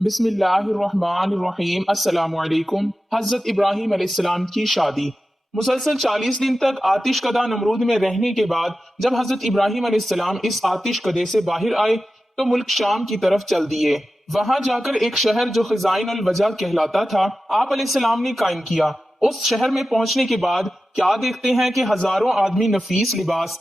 बिस्मिल्लाहिर्रहमानिर्रहीम। अस्सलाम वालेकुम। हजरत इब्राहिम अलैहिस्सलाम की शादी। मुसलसल 40 दिन तक आतिश कदा नमरूद में रहने के बाद जब हजरत इब्राहिम अलैहिस्सलाम इस आतिश कदे से बाहर आए तो मुल्क शाम की तरफ चल दिए। वहां जाकर एक शहर जो खिजाइन अल वजह कहलाता था आप अलैहिस्सलाम ने कायम किया। उस शहर में पहुंचने के बाद क्या देखते हैं कि हजारों आदमी नफीस लिबास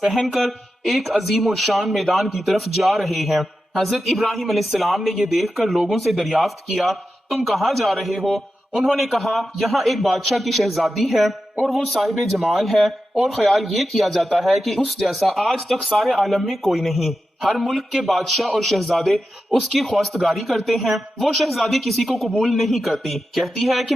पहनकर एक अजीम शान मैदान की तरफ जा रहे हैं। हजरत इब्राहिम अलैहिस्सलाम ने यह देखकर लोगों से दरियाफ्त किया, तुम कहाँ जा रहे हो? उन्होंने कहा, यहाँ एक बादशाह की शहजादी है और वो साहिब जमाल है और ख्याल ये किया जाता है कि उस जैसा आज तक सारे आलम में कोई नहीं। हर मुल्क के बादशाह और शहजादे उसकी खौस्तगारी करते हैं। वो शहजादी किसी को कबूल नहीं करती, कहती है कि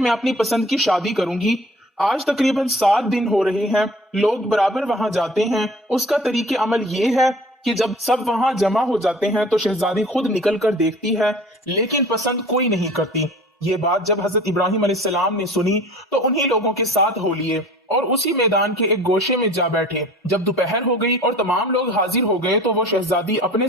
मैं अपनी पसंद की शादी करूंगी। आज तकरीबन 7 दिन हो रहे हैं, लोग बराबर वहां जाते हैं। उसका तरीके अमल ये है कि जब सब वहां जमा हो जाते हैं तो शहजादी खुद निकल कर देखती है, लेकिन पसंद कोई नहीं करती। ये बात जब हजरत इब्राहिम अलैहिस्सलाम ने सुनी तो उन्हीं लोगों के साथ हो लिए और उसी मैदान के एक गोशे में जा बैठे। जब दोपहर हो गई और तमाम लोग हाजिर हो गए तो वो शहजादी अपने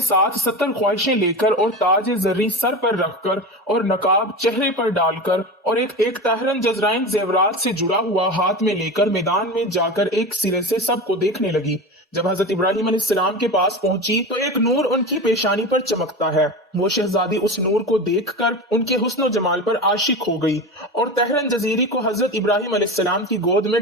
साथ 70 ख्वाहिशें लेकर और ताज जर्री सर पर रखकर और नकाब चेहरे पर डालकर और एक ताहरन जजराइन जेवरात से जुड़ा हुआ हाथ में लेकर मैदान में जाकर एक सिरे से सबको देखने लगी। जब हजरत इब्राहिम अलैहिस्सलाम के पास पहुंची तो एक नूर उनकी पेशानी पर चमकता है। वो शहजादी उस नूर को देखकर उनके हुस्न जमाल पर आशिक हो गई और तहरन जजीरी को हजरत इब्राहिम अलैहिस्सलाम की गोद में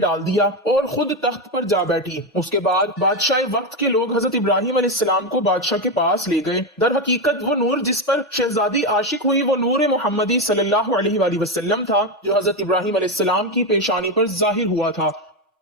डाल दिया और खुद तख्त पर जा बैठी। उसके बाद बादशाह वक्त के लोग हजरत इब्राहिम अलैहिस्सलाम को बादशाह के पास ले गए। दर हकीकत वो नूर जिस पर शहजादी आशिक हुई वो नूर मोहम्मदी सल्लल्लाहु अलैहि वसल्लम था, जो हजरत इब्राहिम अलैहिस्सलाम की पेशानी पर जाहिर हुआ था।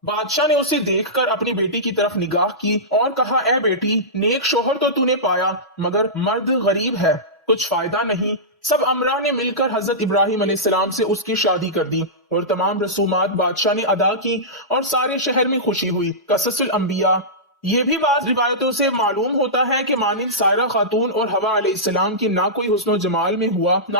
बादशाह ने उसे देखकर अपनी बेटी की तरफ निगाह की और कहा, ए बेटी, नेक शोहर तो तूने पाया मगर मर्द गरीब है, कुछ फायदा नहीं। सब अमरा ने मिलकर हजरत इब्राहिम अलैहिस्सलाम से उसकी शादी कर दी और तमाम रसूमात बादशाह ने अदा की और सारे शहर में खुशी हुई। कससुल अंबिया। ये भी बात रिवायतों से मालूम होता है कि मानिंद सायरा खातून और हवा अलैहिस्सलाम की ना कोई हुस्न जमाल में हुआ ना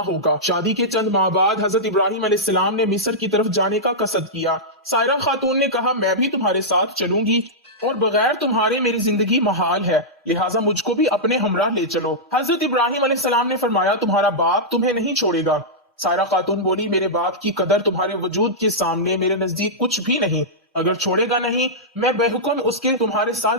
होगा। शादी के चंद माह बाद हजरत इब्राहिम अलैहिस्सलाम ने मिस्र की तरफ जाने का कसद किया। सायरा खातून ने कहा, मैं भी तुम्हारे साथ चलूंगी और बगैर तुम्हारे मेरी जिंदगी महाल है, लिहाजा मुझको भी अपने हमरा ले चलो। हजरत इब्राहिम अलैहिस्सलाम ने फरमाया, तुम्हारा बाप तुम्हें नहीं छोड़ेगा। सायरा खातून बोली, मेरे बाप की कदर तुम्हारे वजूद के सामने मेरे नजदीक कुछ भी नहीं। अगर छोड़ेगा नहीं मैं बेहुक्म उसके तुम्हारे साथ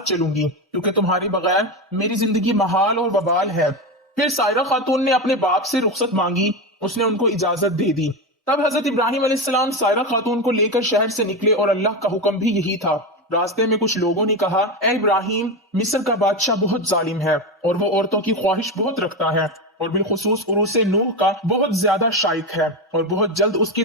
चलूंगी, क्योंकि तुम्हारे बगैर मेरी जिंदगी महाल और वबाल है। फिर सायरा खातून ने अपने बाप से रुखसत मांगी, उसने उनको इजाजत दे दी। तब हजरत इब्राहिम अलैहिस्सलाम सायरा खातून को लेकर शहर से निकले और अल्लाह का हुक्म भी यही था। रास्ते में कुछ लोगों ने कहा, ए इब्राहिम, मिस्र का बादशाह बहुत जालिम है और वो औरतों की ख्वाहिश बहुत रखता है और बिलखुसूस उरूसे नूह का बहुत ज्यादा शाइक है और बहुत जल्द उसकी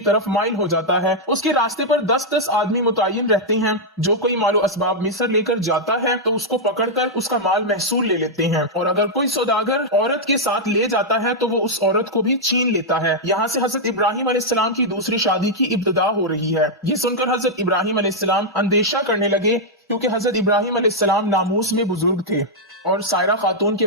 तरफ माइल हो जाता है। उसके रास्ते पर 10-10 आदमी मुतय्यन रहते हैं। जो कोई मालो असबाब मिस्र लेकर जाता है तो उसको पकड़कर उसका माल महसूल ले लेते हैं और अगर कोई सौदागर औरत के साथ ले जाता है तो वो उस औरत को भी छीन लेता है। यहाँ से हजरत इब्राहिम अलैहिस्सलाम की दूसरी शादी की इब्तिदा हो रही है। ये सुनकर हजरत इब्राहिम अलैहिस्सलाम अंदेशा करने लगे, क्योंकि हजरत इब्राहिम अलैहिस्सलाम नामूस में बुजुर्ग थे और सायरा खातून के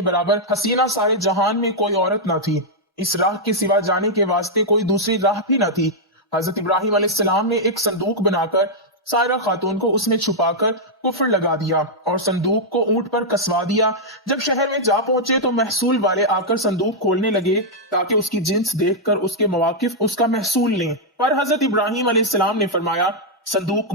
बराबर हसीना सारे जहान में कोई औरत न थी। इस राह के सिवा जाने के वास्ते कोई दूसरी राह भी न थी। हजरत इब्राहिम अलैहिस्सलाम ने एक संदूक बनाकर सायरा खातून को उसमें छुपाकर कुफर लगा दिया और संदूक को ऊंट पर कसवा दिया। जब शहर में जा पहुंचे तो महसूल वाले आकर संदूक खोलने लगे ताकि उसकी जिन्स देखकर उसके मवाकिफ उसका महसूल लें, पर हजरत इब्राहिम अलैहिस्सलाम ने फरमाया, संदूक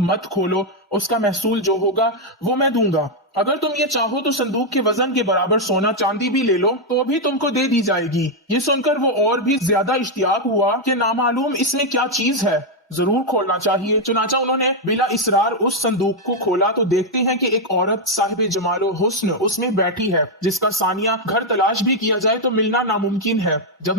मत खोलो, उसका महसूल जो होगा वो मैं दूंगा। अगर तुम ये चाहो तो संदूक के वजन के बराबर सोना चांदी भी ले लो तो भी तुमको दे दी जाएगी। ये सुनकर वो और भी ज्यादा इश्तियाक हुआ कि नामालूम इसमें क्या चीज है, जरूर खोलना चाहिए। चुनाचा उन्होंने बिला इसरार उस संदूक को खोला तो देखते हैं कि एक औरत साहिब जमालो हुस्न उसमें बैठी है, जिसका सानिया घर तलाश भी किया जाए तो मिलना नामुमकिन है। जब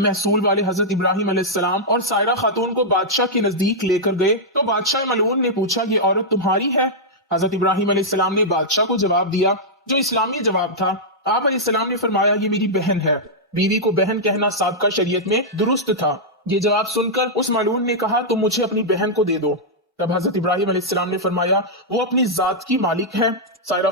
महसूल वाले हजरत इब्राहिम अलैहिस्सलाम और सायरा खातून को बादशाह के नजदीक लेकर गए तो बादशाह मलऊन ने पूछा, ये औरत तुम्हारी है? हजरत इब्राहिम अलैहिस्सलाम ने बादशाह को जवाब दिया जो इस्लामी जवाब था। आप अलैहिस्सलाम ने फरमाया, ये मेरी बहन है। बीवी को बहन कहना साबका शरीयत में दुरुस्त था। ये जवाब सुनकर उस मालून ने कहा, तुम मुझे अपनी बहन को दे दो। तब हजरत इब्राहिम अलैहिस्सलाम ने फरमाया, वो अपनी जात की मालिक है। सायरा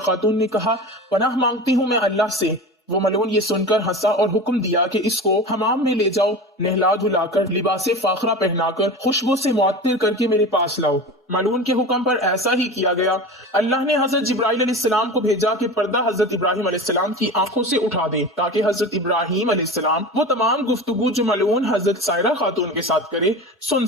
खातून ने कहा, पनाह मांगती हूँ मैं अल्लाह से। वो मलून ये सुनकर हंसा और हुक्म दिया कि इसको हमाम में ले जाओ, नहला धुलाकर लिबासे फाखरा पहनाकर खुशबू से मुअत्तिर करके मेरे पास लाओ। ملعون کے حکم پر ایسا ہی کیا گیا۔ اللہ نے حضرت جبرائیل علیہ السلام کو بھیجا کہ پردہ حضرت ابراہیم علیہ السلام کی آنکھوں سے اٹھا دے تاکہ حضرت ابراہیم علیہ السلام وہ تمام گفتگو جو ملعون حضرت سائرہ خاتون کے ساتھ کرے سن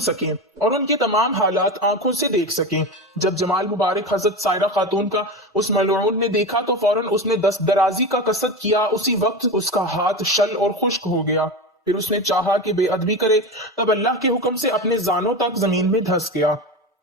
سکیں اور ان کے تمام حالات آنکھوں سے دیکھ سکیں۔ جب جمال مبارک حضرت سائرہ خاتون کا اس ملعون نے دیکھا تو فوراً اس نے دست درازی کا قصد کیا، اسی وقت اس کا ہاتھ شل اور خشک ہو گیا۔ پھر اس نے چاہا کہ بے ادبی کرے، تب اللہ کے حکم سے اپنے زانوں تک زمین میں دھس گیا۔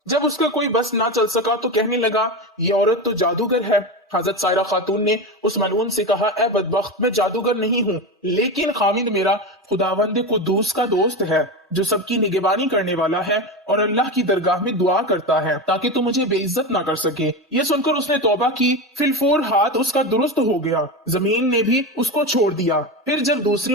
جب اس کا کوئی بس نہ چل سکا تو کہنے لگا یہ عورت تو جادوگر ہے۔ حضرت سائرہ خاتون نے اس ملعون سے کہا اے بدبخت، میں جادوگر نہیں ہوں، لیکن خاوند میرا خداوند قدوس کا دوست ہے جو سب کی نگہبانی کرنے والا ہے اور اللہ کی درگاہ میں دعا کرتا ہے تاکہ تو مجھے بے عزت نہ کر سکے۔ یہ سن کر اس نے توبہ کی، فی الفور ہاتھ اس کا درست ہو گیا، زمین نے بھی اس کو چھوڑ دیا۔ پھر جب دوسری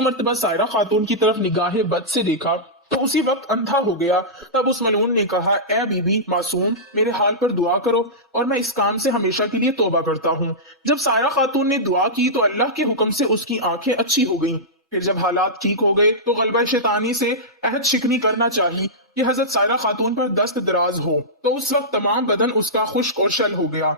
مرتبہ سائرہ خاتون کی طرف نگاہ بد سے دیکھا تو اسی وقت اندھا ہو گیا۔ تب اس ملعون نے کہا اے بی بی معصوم، میرے حال پر دعا کرو اور میں اس کام سے ہمیشہ کے لیے توبہ کرتا ہوں۔ جب سائرہ خاتون نے دعا کی تو اللہ کے حکم سے اس کی آنکھیں اچھی ہو گئیں۔ پھر جب حالات ٹھیک ہو گئے تو غلبہ شیطانی سے عہد شکنی کرنا چاہی کہ حضرت سائرہ خاتون پر دست دراز ہو، تو اس وقت تمام بدن اس کا خشک اور شل ہو گیا،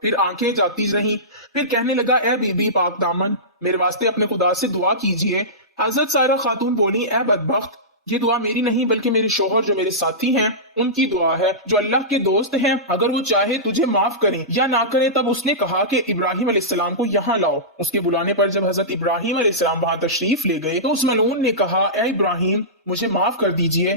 پھر آنکھیں جاتی رہیں۔ پھر کہنے لگا اے بی بی پاک دامن، میرے واسطے اپنے خدا سے دعا کیجئے۔ حضرت سائرہ خاتون بولی اے بدبخت، یہ دعا میری نہیں بلکہ میرے شوہر جو میرے ساتھی ہیں ان کی دعا ہے جو اللہ کے دوست ہیں، اگر وہ چاہے تجھے معاف کریں یا نہ کرے۔ تب اس نے کہا کہ ابراہیم علیہ السلام کو یہاں لاؤ۔ اس کے بلانے پر جب حضرت ابراہیم علیہ السلام وہاں تشریف لے گئے تو اس ملعون نے کہا اے ابراہیم، مجھے معاف کر دیجئے،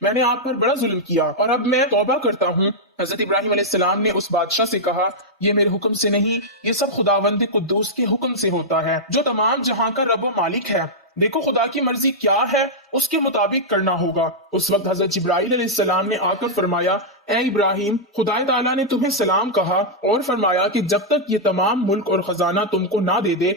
میں نے آپ پر بڑا ظلم کیا اور اب میں توبہ کرتا ہوں۔ حضرت ابراہیم علیہ السلام نے اس بادشاہ سے کہا یہ میرے حکم سے نہیں، یہ سب خداوند قدوس کے حکم سے ہوتا ہے جو تمام جہاں کا رب و مالک ہے۔ دیکھو خدا کی مرضی کیا ہے، اس کے مطابق کرنا ہوگا۔ اس وقت حضرت جبرائیل علیہ السلام نے آ کر فرمایا اے ابراہیم، خدا تعالیٰ نے تمہیں سلام کہا اور فرمایا کہ جب تک یہ تمام ملک اور خزانہ تم کو نہ دے دے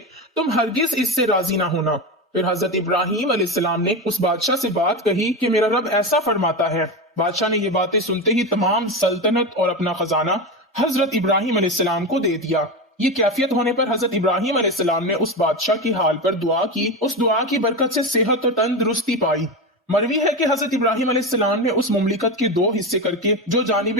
تم ہرگز اس سے راضی نہ ہونا۔ پھر حضرت ابراہیم علیہ السلام نے اس بادشاہ سے بات کہی کہ میرا رب ایسا فرماتا ہے۔ بادشاہ نے یہ باتیں سنتے ہی تمام سلطنت اور اپنا خزانہ حضرت ابراہیم علیہ السلام کو دے دیا۔ یہ کیفیت ہونے پر حضرت ابراہیم علیہ السلام نے اس بادشاہ کی حال پر دعا کی، اس دعا کی برکت سے صحت اور تندرستی پائی۔ مروی ہے کہ حضرت ابراہیم علیہ السلام نے اس مملکت کے 2 حصے کر کے جو جانب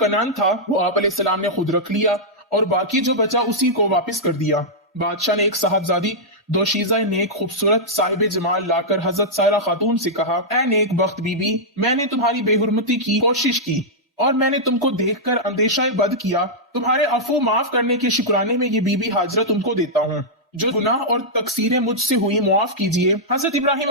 کنعان تھا وہ آپ علیہ السلام نے خود رکھ لیا اور باقی جو بچا اسی کو واپس کر دیا۔ بادشاہ نے ایک صاحبزادی دوشیزہ نیک خوبصورت صاحب جمال لا کر حضرت سائرہ خاتون سے کہا اے نیک بخت بی بی، میں نے تمہاری بے حرمتی کی کوشش کی اور میں نے تم کو دیکھ کر اندیشہ بد کیا، تمہارے عفو معاف کرنے کے شکرانے میں یہ بی بی ہاجرہ تم کو دیتا ہوں، جو گناہ اور تقصیریں مجھ سے ہوئی معاف کیجئے۔ حضرت ابراہیم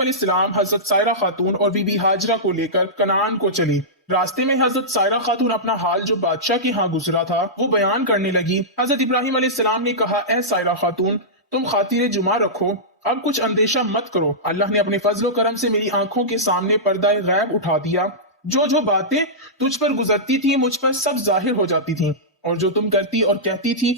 علیہ السلام حضرت سائرہ خاتون اور بی بی ہاجرہ کو لے کر کنعان کو چلی۔ راستے میں حضرت سائرہ خاتون اپنا حال جو بادشاہ کے ہاں گزرا تھا وہ بیان کرنے لگی۔ حضرت ابراہیم علیہ السلام نے کہا اے سائرہ خاتون، تم خاطر جمعہ رکھو، اب کچھ اندیشہ مت کرو، اللہ نے اپنے فضل و کرم سے میری آنکھوں کے سامنے پردہ غیب اٹھا دیا، جو باتیں تجھ پر گزرتی تھی مجھ پر سب ظاہر ہو جاتی تھیں، اور جو تم کرتی اور کہتی تھی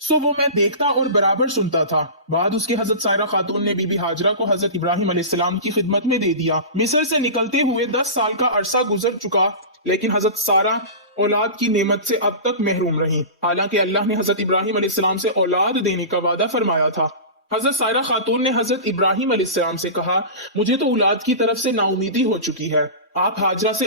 سو وہ میں دیکھتا اور برابر سنتا تھا۔ بعد اس کے حضرت سائرہ خاتون نے بی بی ہاجرہ کو حضرت ابراہیم علیہ السلام کی خدمت میں دے دیا۔ مصر سے نکلتے ہوئے 10 سال کا عرصہ گزر چکا، لیکن حضرت سارہ اولاد کی نعمت سے اب تک محروم رہی، حالانکہ اللہ نے حضرت ابراہیم علیہ السلام سے اولاد دینے کا وعدہ فرمایا تھا۔ حضرت سائرہ خاتون نے حضرت ابراہیم علیہ السلام سے کہا مجھے تو اولاد کی طرف سے نا امیدی ہو چکی ہے، آپ ہاجرہ سے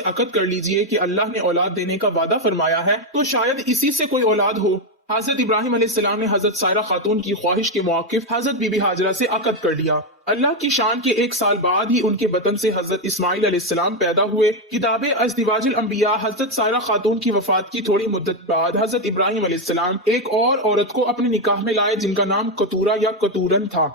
عقد کر لیجئے کہ اللہ نے اولاد دینے کا وعدہ فرمایا ہے تو شاید اسی سے کوئی اولاد ہو۔ حضرت ابراہیم علیہ السلام نے حضرت سائرہ خاتون کی خواہش کے موقف حضرت بی بی ہاجرہ سے عقد کر لیا۔ اللہ کی شان کے 1 سال بعد ہی ان کے بطن سے حضرت اسماعیل علیہ السلام پیدا ہوئے۔ کتاب ازدواج الانبیاء حضرت سائرہ خاتون کی وفات کی تھوڑی مدت بعد حضرت ابراہیم علیہ السلام ایک اور عورت کو اپنے نکاح میں لائے جن کا نام قطورہ یا قطورن تھا،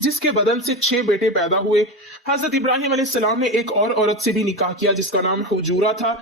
جس کے بدن سے 6 بیٹے پیدا ہوئے۔ حضرت ابراہیم علیہ السلام نے ایک اور عورت سے بھی نکاح کیا جس کا نام حجورہ تھا۔